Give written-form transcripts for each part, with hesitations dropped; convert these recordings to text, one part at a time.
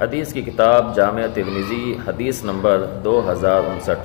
حدیث کی کتاب جامع ترمذی، حدیث نمبر 2059۔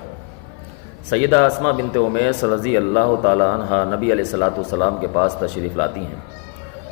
سیدہ اسماء بنت امیس رضی اللہ تعالی عنہ نبی علیہ السلام کے پاس تشریف لاتی ہیں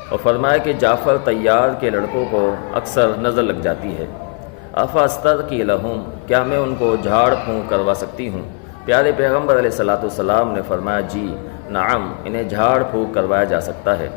اور فرمایا کہ جعفر طیار کے لڑکوں کو اکثر نظر لگ جاتی ہے، افاسترقی لہم، کیا میں ان کو جھاڑ پھونک کروا سکتی ہوں؟ پیارے پیغمبر علیہ السلام نے فرمایا جی نعم، انہیں جھاڑ پھونک کروایا جا سکتا ہے،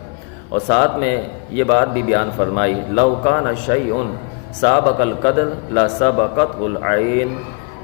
اور ساتھ میں یہ بات بھی بیان فرمائی لو کان شیء سابق القدر لا سبقت العین،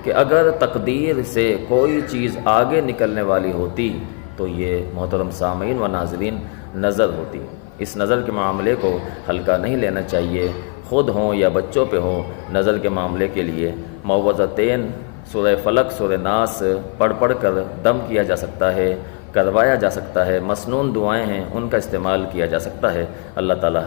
کہ اگر تقدیر سے کوئی چیز آگے نکلنے والی ہوتی تو یہ محترم سامعین و ناظرین نظر ہوتی۔ اس نظر کے معاملے کو ہلکا نہیں لینا چاہیے، خود ہوں یا بچوں پہ ہوں۔ نظر کے معاملے کے لیے معوذتین، سورہ فلق، سورہ ناس پڑھ کر دم کیا جا سکتا ہے، کروایا جا سکتا ہے، مسنون دعائیں ہیں ان کا استعمال کیا جا سکتا ہے۔ اللہ تعالی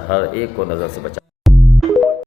ہر ایک کو نظر سے بچائے۔